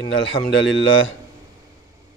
Innal hamdalillah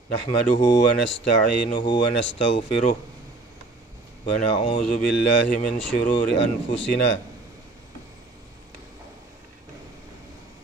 nahmaduhu wa nasta'inuhu wa nastaghfiruh wa na'udzu billahi min shururi anfusina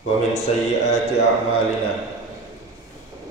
wa min sayyiati a'malina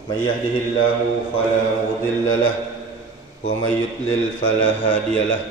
may yahdihillahu fala mudilla lahu wa may yudlil fala hadiya lahu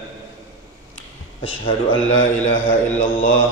asyhadu an la ilaha illallah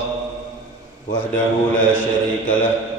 wahdahu la syarika lahu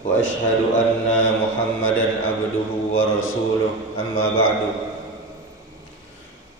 wa asyhadu anna Muhammadan abduhu wa rasuluh, amma ba'du.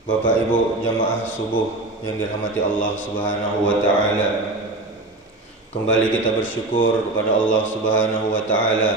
Bapak Ibu jamaah subuh yang dirahmati Allah Subhanahu wa taala, kembali kita bersyukur kepada Allah Subhanahu wa taala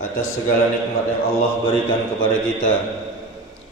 atas segala nikmat yang Allah berikan kepada kita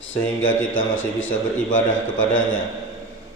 sehingga kita masih bisa beribadah kepadanya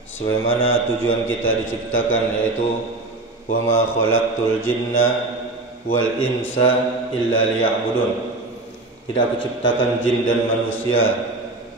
sebagaimana tujuan kita diciptakan, yaitu wa ma khalaqtul jinna wal insa illa liya'budun. Tidak aku ciptakan jin dan manusia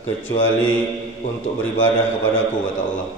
kecuali untuk beribadah kepadaku, kata Allah.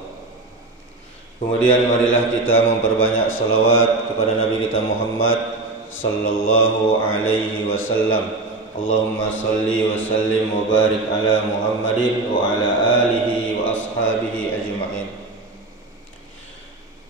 Kemudian marilah kita memperbanyak salawat kepada Nabi kita Muhammad sallallahu alaihi wasallam. Allahumma salli wa sallim wa barik ala Muhammadin wa ala alihi wa ashabihi ajma'in.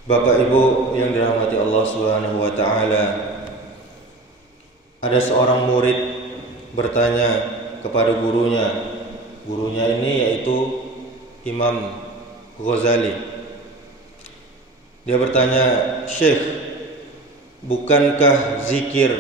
Bapak Ibu yang dirahmati Allah Subhanahu wa taala, ada seorang murid bertanya kepada gurunya. Gurunya ini yaitu Imam Ghazali. Dia bertanya, "Syekh, bukankah zikir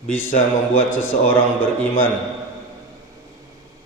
bisa membuat seseorang beriman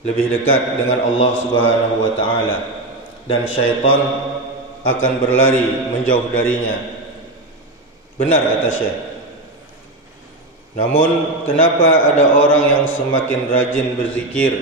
lebih dekat dengan Allah Subhanahu wa taala dan syaitan akan berlari menjauh darinya?" Benar, kata Syekh. Namun kenapa ada orang yang semakin rajin berzikir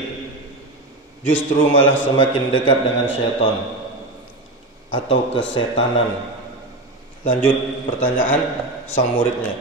justru malah semakin dekat dengan syaitan atau kesetanan? Lanjut pertanyaan sang muridnya.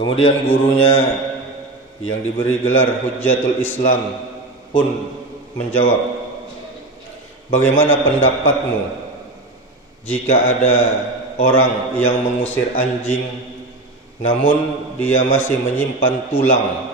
Kemudian gurunya yang diberi gelar Hujjatul Islam pun menjawab, "Bagaimana pendapatmu jika ada orang yang mengusir anjing namun dia masih menyimpan tulang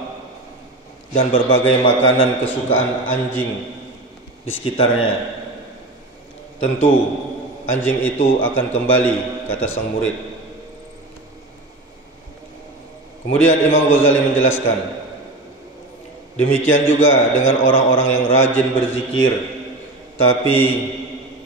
dan berbagai makanan kesukaan anjing di sekitarnya? Tentu anjing itu akan kembali," kata sang murid. Kemudian Imam Ghazali menjelaskan, demikian juga dengan orang-orang yang rajin berzikir tapi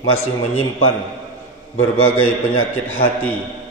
masih menyimpan berbagai penyakit hati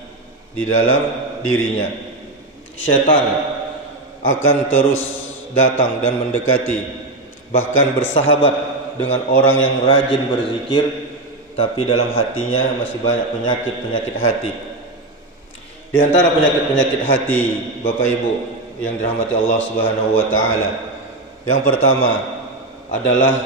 di dalam dirinya. Syaitan akan terus datang dan mendekati, bahkan bersahabat dengan orang yang rajin berzikir tapi dalam hatinya masih banyak penyakit-penyakit hati. Di antara penyakit-penyakit hati, Bapak Ibu yang dirahmati Allah Subhanahu wa taala, yang pertama adalah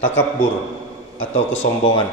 takabbur atau kesombongan.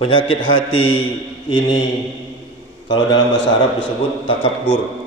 Penyakit hati ini kalau dalam bahasa Arab disebut takabbur.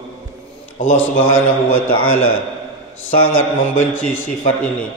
Allah Subhanahu wa taala sangat membenci sifat ini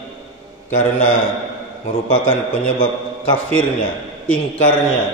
karena merupakan penyebab kafirnya, ingkarnya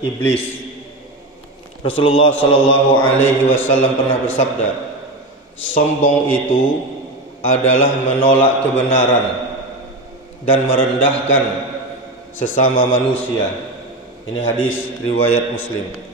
iblis. Rasulullah sallallahu alaihi wasallam pernah bersabda, "Sombong itu adalah menolak kebenaran dan merendahkan sesama manusia." Ini hadis riwayat Muslim.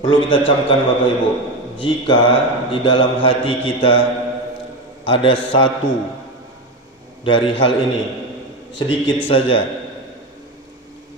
Perlu kita camkan Bapak Ibu, jika di dalam hati kita ada satu dari hal ini, sedikit saja,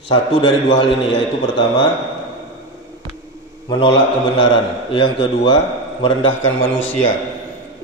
satu dari dua hal ini, yaitu pertama menolak kebenaran, yang kedua merendahkan manusia,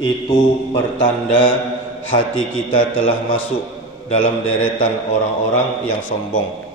itu pertanda hati kita telah masuk dalam deretan orang-orang yang sombong.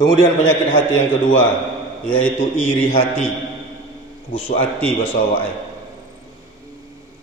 Kemudian penyakit hati yang kedua yaitu iri hati, busuati bahasa awak.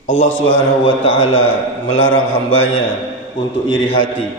Allah Subhanahu wa taala melarang hambanya untuk iri hati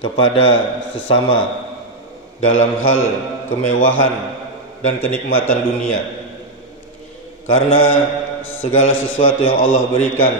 kepada sesama dalam hal kemewahan dan kenikmatan dunia, karena segala sesuatu yang Allah berikan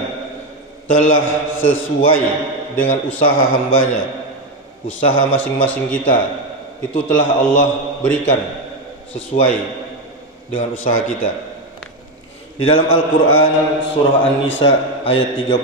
telah sesuai dengan usaha hambanya. Usaha masing-masing kita itu telah Allah berikan sesuai dengan usaha kita. Di dalam Al-Quran surah An-Nisa ayat 32,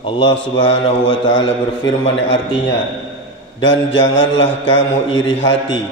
Allah Subhanahu wa ta'ala berfirman yang artinya, dan janganlah kamu iri hati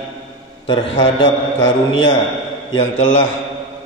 terhadap karunia yang telah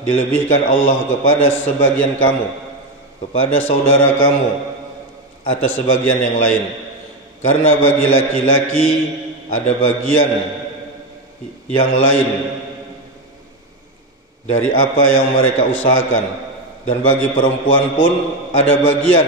dilebihkan Allah kepada sebagian kamu, kepada saudara kamu atas sebagian yang lain. Karena bagi laki-laki ada bagian yang lain dari apa yang mereka usahakan, dan bagi perempuan pun ada bagian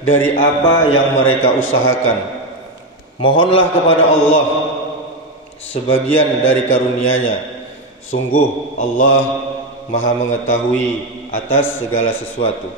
dari apa yang mereka usahakan. Mohonlah kepada Allah sebagian dari karunia-Nya. Sungguh Allah Maha mengetahui atas segala sesuatu.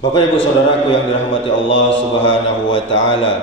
Bapak Ibu Saudaraku yang dirahmati Allah Subhanahu wa ta'ala,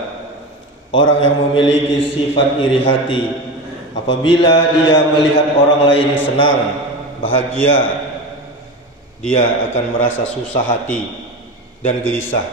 orang yang memiliki sifat iri hati, apabila dia melihat orang lain senang, bahagia, dia akan merasa susah hati dan gelisah.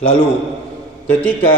Lalu ketika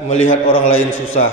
melihat orang lain susah,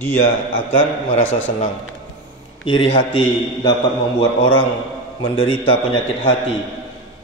dia akan merasa senang. Iri hati dapat membuat orang menderita penyakit hati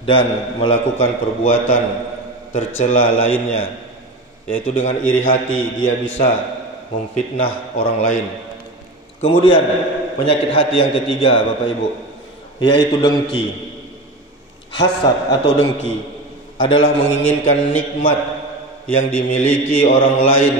dan melakukan perbuatan tercela lainnya, yaitu dengan iri hati dia bisa memfitnah orang lain. Kemudian penyakit hati yang ketiga, Bapak Ibu, yaitu dengki. Hasad atau dengki adalah menginginkan nikmat yang dimiliki orang lain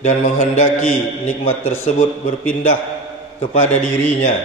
dan menghendaki nikmat tersebut berpindah kepada dirinya.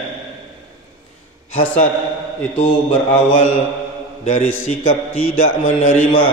Hasad itu berawal dari sikap tidak menerima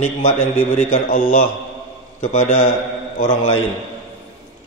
nikmat yang diberikan Allah kepada orang lain,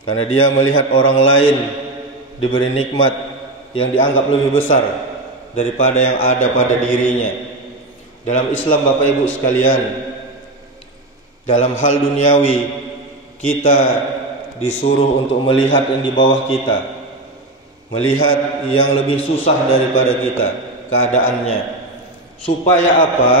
karena dia melihat orang lain diberi nikmat yang dianggap lebih besar daripada yang ada pada dirinya. Dalam Islam, Bapak Ibu sekalian, dalam hal duniawi kita disuruh untuk melihat yang di bawah kita, melihat yang lebih susah daripada kita keadaannya. Supaya apa?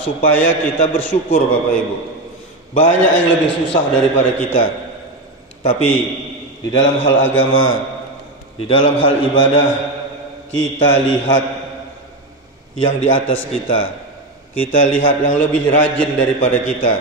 Supaya kita bersyukur, Bapak Ibu. Banyak yang lebih susah daripada kita, tapi di dalam hal agama, di dalam hal ibadah, kita lihat yang di atas kita, kita lihat yang lebih rajin daripada kita,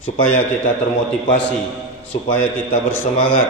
supaya kita termotivasi, supaya kita bersemangat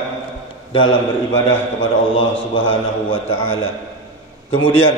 dalam beribadah kepada Allah Subhanahu wa ta'ala. Kemudian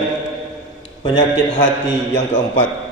penyakit hati yang keempat,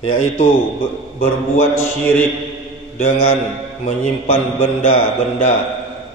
yaitu berbuat syirik dengan menyimpan benda-benda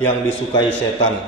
yang disukai setan.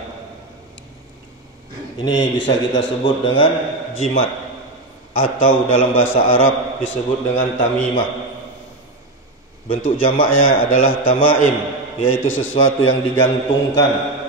Ini bisa kita sebut dengan jimat, atau dalam bahasa Arab disebut dengan tamimah. Bentuk jamaknya adalah tamaim, yaitu sesuatu yang digantungkan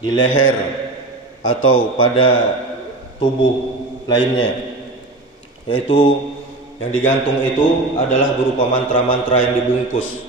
di leher atau pada tubuh lainnya. Yaitu yang digantung itu adalah berupa mantra-mantra yang dibungkus,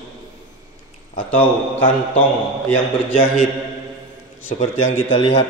atau kantong yang berjahit seperti yang kita lihat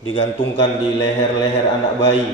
digantungkan di leher-leher anak bayi,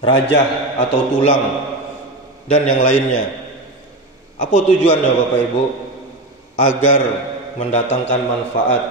rajah atau tulang, dan yang lainnya. Apa tujuannya, Bapak Ibu? Agar mendatangkan manfaat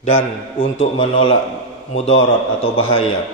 dan untuk menolak mudarat atau bahaya.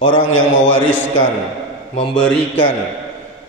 Orang yang mewariskan, memberikan,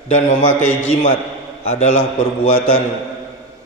dan memakai jimat adalah perbuatan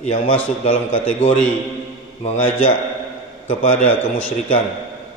yang masuk dalam kategori mengajak kepada kemusyrikan,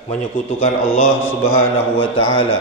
menyekutukan Allah Subhanahu wa ta'ala.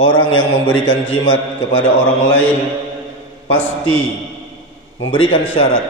Orang yang memberikan jimat kepada orang lain pasti memberikan syarat,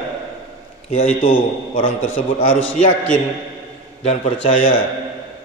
yaitu orang tersebut harus yakin dan percaya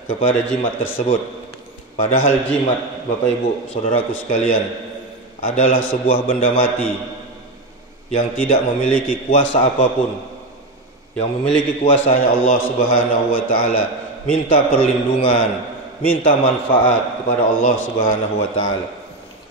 kepada jimat tersebut. Padahal jimat, Bapak Ibu Saudaraku sekalian, adalah sebuah benda mati yang tidak memiliki kuasa apapun. Yang memiliki kuasanya Allah Subhanahu wa ta'ala. Minta perlindungan, minta manfaat kepada Allah Subhanahu wa ta'ala.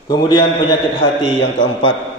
Kemudian penyakit hati yang keempat,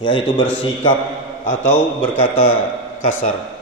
yaitu bersikap atau berkata kasar.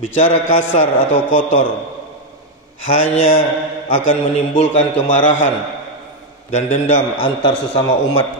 Bicara kasar atau kotor hanya akan menimbulkan kemarahan dan dendam antar sesama umat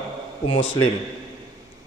muslim.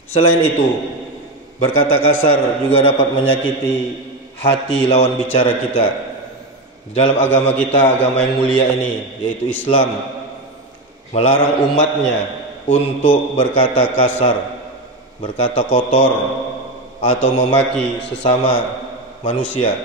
Selain itu, berkata kasar juga dapat menyakiti hati lawan bicara kita Di dalam agama kita, agama yang mulia ini, yaitu Islam, melarang umatnya untuk berkata kasar, berkata kotor, atau memaki sesama manusia.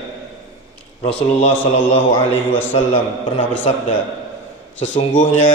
Rasulullah sallallahu alaihi wasallam pernah bersabda, sesungguhnya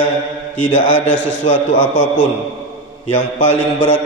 tidak ada sesuatu apapun yang paling berat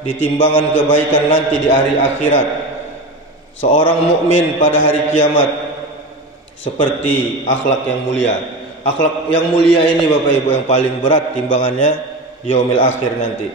di timbangan kebaikan nanti di hari akhirat seorang mukmin pada hari kiamat seperti akhlak yang mulia. Akhlak yang mulia ini Bapak Ibu yang paling berat timbangannya di yaumil akhir nanti.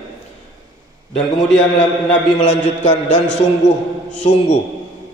Dan kemudian Nabi melanjutkan, dan sungguh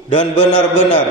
dan benar-benar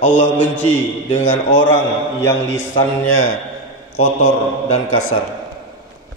Allah benci dengan orang yang lisannya kotor dan kasar.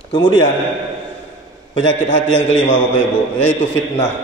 Kemudian penyakit hati yang kelima Bapak Ibu, yaitu fitnah.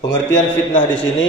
Pengertian fitnah di sini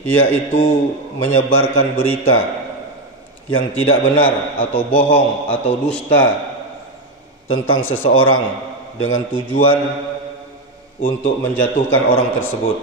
yaitu menyebarkan berita yang tidak benar atau bohong atau dusta tentang seseorang dengan tujuan untuk menjatuhkan orang tersebut.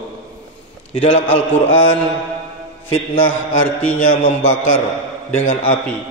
Di dalam Al-Quran, fitnah artinya membakar dengan api,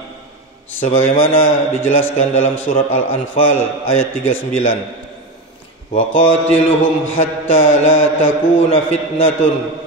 sebagaimana dijelaskan dalam surat Al-Anfal ayat 39. Wa qatiluhum hatta la takuna fitnatun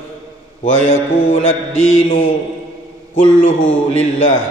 wa yakuna ad-dinu kulluhu lillah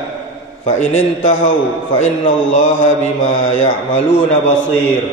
fa in intahau fa innallaha bima ya'maluna basir,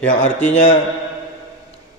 yang artinya,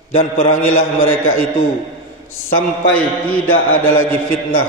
dan perangilah mereka itu sampai tidak ada lagi fitnah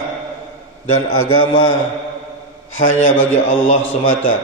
dan agama hanya bagi Allah semata.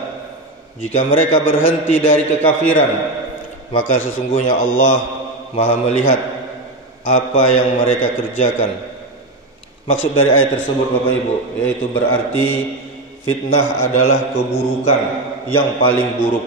Jika mereka berhenti dari kekafiran, maka sesungguhnya Allah Maha melihat apa yang mereka kerjakan. Maksud dari ayat tersebut Bapak Ibu, yaitu berarti fitnah adalah keburukan yang paling buruk.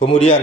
Kemudian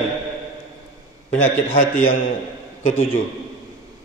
penyakit hati yang ketujuh,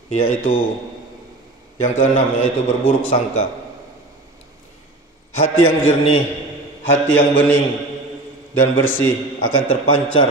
yaitu yang keenam, yaitu berburuk sangka. Hati yang jernih, hati yang bening dan bersih akan terpancar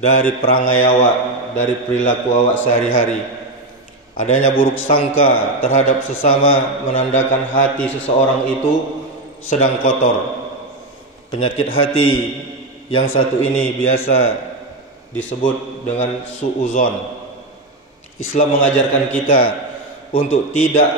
dari perangai awak, dari perilaku awak sehari-hari. Adanya buruk sangka terhadap sesama menandakan hati seseorang itu sedang kotor. Penyakit hati yang satu ini biasa disebut dengan su'uzon. Islam mengajarkan kita untuk tidak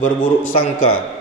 berburuk sangka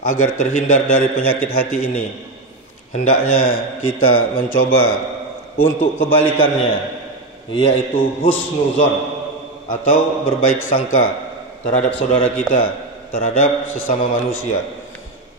agar terhindar dari penyakit hati ini. Hendaknya kita mencoba untuk kebalikannya, yaitu husnuzon, atau berbaik sangka terhadap saudara kita, terhadap sesama manusia.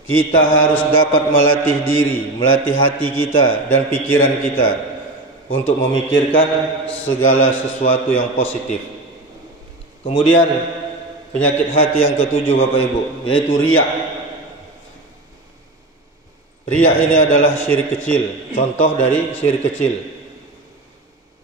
Kita harus dapat melatih diri, melatih hati kita dan pikiran kita untuk memikirkan segala sesuatu yang positif. Kemudian penyakit hati yang ketujuh Bapak Ibu, yaitu riya. Riya ini adalah syirik kecil, contoh dari syirik kecil.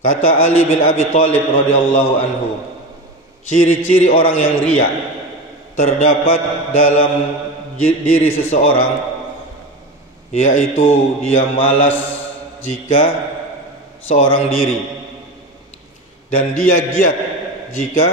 Kata Ali bin Abi Thalib radhiyallahu anhu, ciri-ciri orang yang riya terdapat dalam diri seseorang, yaitu dia malas jika seorang diri, dan dia giat jika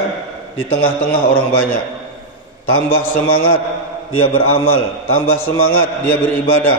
di tengah-tengah orang banyak. Tambah semangat dia beramal, tambah semangat dia beribadah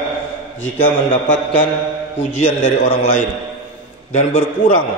jika mendapatkan pujian dari orang lain, dan berkurang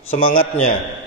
semangatnya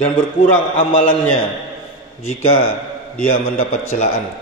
dan berkurang amalannya jika dia mendapat celaan.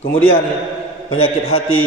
Kemudian penyakit hati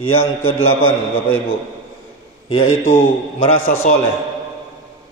yang ke-8 Bapak Ibu, yaitu merasa soleh,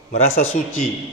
merasa suci.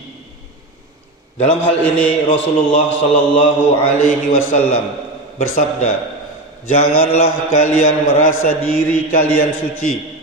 Dalam hal ini Rasulullah sallallahu alaihi wasallam bersabda, janganlah kalian merasa diri kalian suci.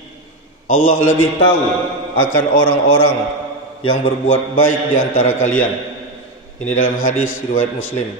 Allah lebih tahu akan orang-orang yang berbuat baik di antara kalian. Ini dalam hadis riwayat Muslim.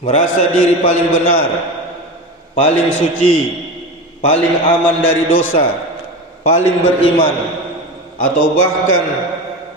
Merasa diri paling benar, paling suci, paling aman dari dosa, paling beriman, atau bahkan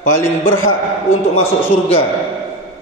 paling berhak untuk masuk surga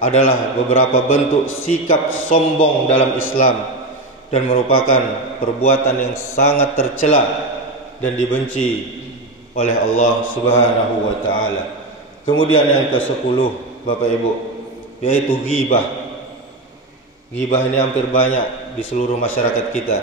adalah beberapa bentuk sikap sombong dalam Islam dan merupakan perbuatan yang sangat tercela dan dibenci oleh Allah Subhanahu wa taala. Kemudian yang ke-10 Bapak Ibu, yaitu ghibah. Ghibah ini hampir banyak di seluruh masyarakat kita.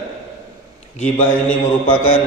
Ghibah ini merupakan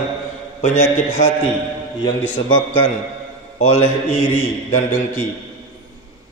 penyakit hati yang disebabkan oleh iri dan dengki.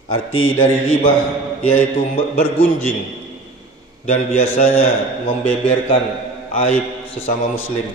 Arti dari ghibah yaitu bergunjing dan biasanya membeberkan aib sesama muslim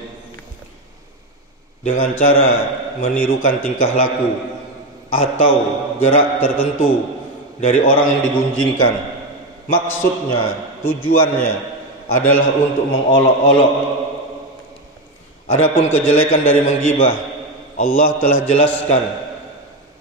dengan cara menirukan tingkah laku atau gerak tertentu dari orang yang digunjingkan. Maksudnya, tujuannya adalah untuk mengolok-olok. Adapun kejelekan dari menggibah, Allah telah jelaskan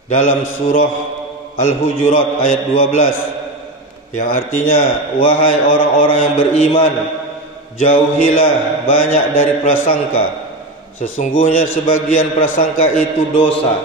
dalam surah Al-Hujurat ayat 12 yang artinya, wahai orang-orang yang beriman, jauhilah banyak dari prasangka. Sesungguhnya sebagian prasangka itu dosa,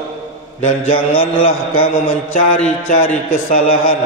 dan janganlah kamu mencari-cari kesalahan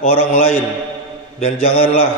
orang lain, dan janganlah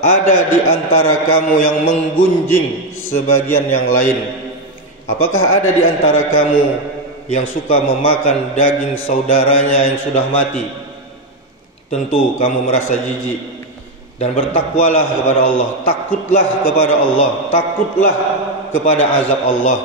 ada di antara kamu yang menggunjing sebagian yang lain. Apakah ada di antara kamu yang suka memakan daging saudaranya yang sudah mati? Tentu kamu merasa jijik. Dan bertakwalah kepada Allah, takutlah kepada Allah, takutlah kepada azab Allah.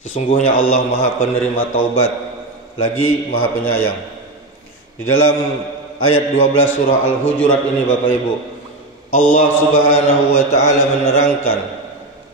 Sesungguhnya Allah Maha Penerima taubat, lagi Maha Penyayang. Di dalam ayat 12 surah Al-Hujurat ini Bapak Ibu, Allah Subhanahu wa taala menerangkan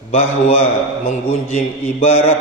bahwa menggunjing ibarat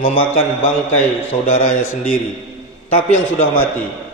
memakan bangkai saudaranya sendiri, tapi yang sudah mati.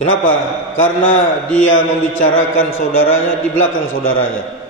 Kenapa? Karena dia membicarakan saudaranya di belakang saudaranya.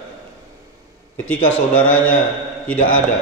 Ketika saudaranya tidak ada,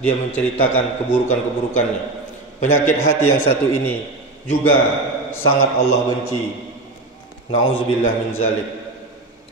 dia menceritakan keburukan-keburukannya. Penyakit hati yang satu ini juga sangat Allah benci. Na'udzubillah min zalik.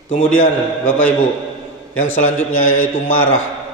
Kemudian Bapak Ibu, yang selanjutnya yaitu marah.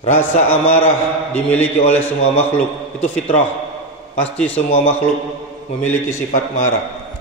Rasa amarah dimiliki oleh semua makhluk, itu fitrah. Pasti semua makhluk memiliki sifat marah,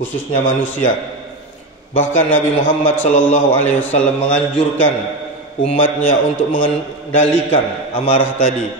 khususnya manusia. Bahkan Nabi Muhammad SAW menganjurkan umatnya untuk mengendalikan amarah tadi,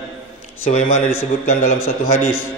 sebagaimana disebutkan dalam satu hadis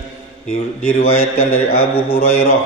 diriwayatkan dari Abu Hurairah.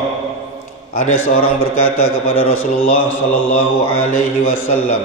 Ada seorang berkata kepada Rasulullah SAW,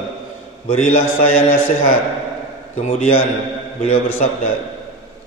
berilah saya nasihat. Kemudian beliau bersabda,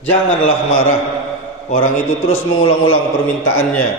janganlah marah. Orang itu terus mengulang-ulang permintaannya,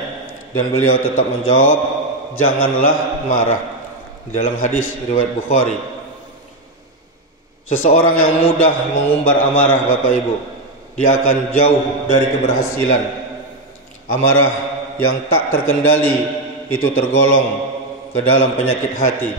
dan beliau tetap menjawab, janganlah marah. Dalam hadis riwayat Bukhari. Seseorang yang mudah mengumbar amarah Bapak Ibu, dia akan jauh dari keberhasilan. Amarah yang tak terkendali itu tergolong ke dalam penyakit hati.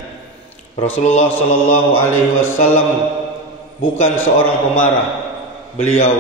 Rasulullah SAW bukan seorang pemarah. Beliau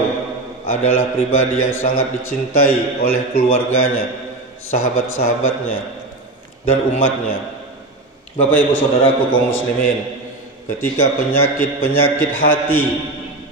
adalah pribadi yang sangat dicintai oleh keluarganya, sahabat-sahabatnya, dan umatnya. Bapak Ibu Saudaraku kaum muslimin, ketika penyakit hati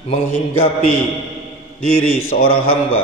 menghinggapi diri seorang hamba,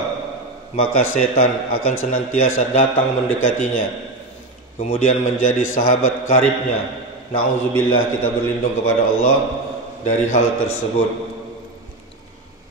maka setan akan senantiasa datang mendekatinya, kemudian menjadi sahabat karibnya. Na'udzubillah, kita berlindung kepada Allah dari hal tersebut.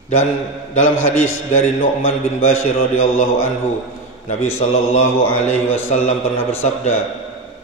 Dan dalam hadis dari Nu'man bin Bashir radhiyallahu anhu, Nabi sallallahu alaihi wasallam pernah bersabda,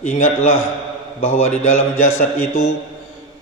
ingatlah bahwa di dalam jasad itu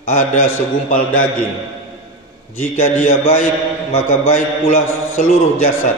ada segumpal daging. Jika dia baik, maka baik pula seluruh jasad.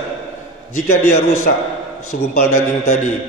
Jika dia rusak, segumpal daging tadi,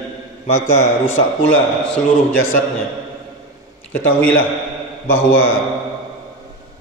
maka rusak pula seluruh jasadnya. Ketahuilah bahwa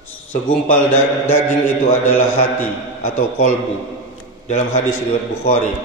segumpal daging itu adalah hati atau kolbu, dalam hadis riwayat Bukhari.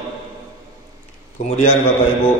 Kemudian Bapak Ibu,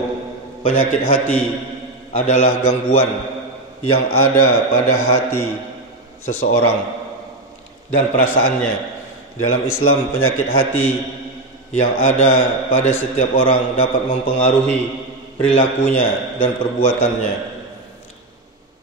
penyakit hati adalah gangguan yang ada pada hati seseorang dan perasaannya. Dalam Islam, penyakit hati yang ada pada setiap orang dapat mempengaruhi perilakunya dan perbuatannya.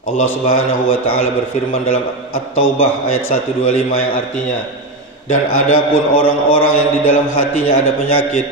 Allah Subhanahu wa taala berfirman dalam At-Taubah ayat 125 yang artinya, dan adapun orang-orang yang di dalam hatinya ada penyakit,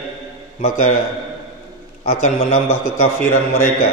maka akan menambah kekafiran mereka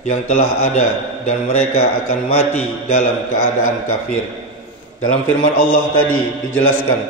yang telah ada, dan mereka akan mati dalam keadaan kafir. Dalam firman Allah tadi dijelaskan,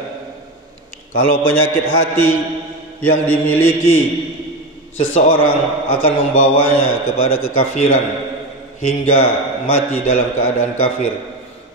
kalau penyakit hati yang dimiliki seseorang akan membawanya kepada kekafiran hingga mati dalam keadaan kafir.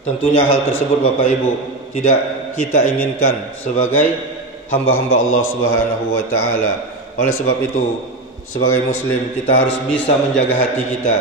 Tentunya hal tersebut Bapak Ibu tidak kita inginkan sebagai hamba-hamba Allah Subhanahu wa taala. Oleh sebab itu, sebagai muslim kita harus bisa menjaga hati kita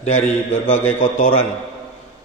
dari berbagai kotoran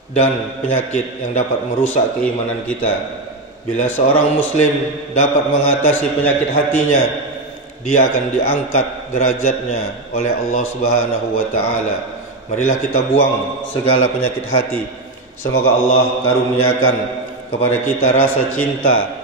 dan penyakit yang dapat merusak keimanan kita. Bila seorang muslim dapat mengatasi penyakit hatinya, dia akan diangkat derajatnya oleh Allah Subhanahu wa taala. Marilah kita buang segala penyakit hati. Semoga Allah karuniakan kepada kita rasa cinta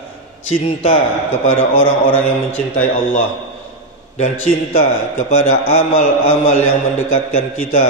kepada orang-orang yang mencintai Allah, dan cinta kepada amal-amal yang mendekatkan kita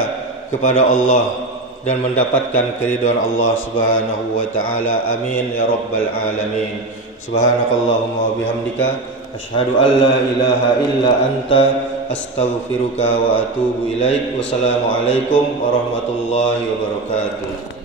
kepada Allah dan mendapatkan keridhaan Allah Subhanahu wa taala. Amin ya rabbal alamin. Subhanakallahumma wa bihamdika asyhadu an la ilaha illa anta astaghfiruka wa atubu ilaik. Wassalamualaikum warahmatullahi wabarakatuh.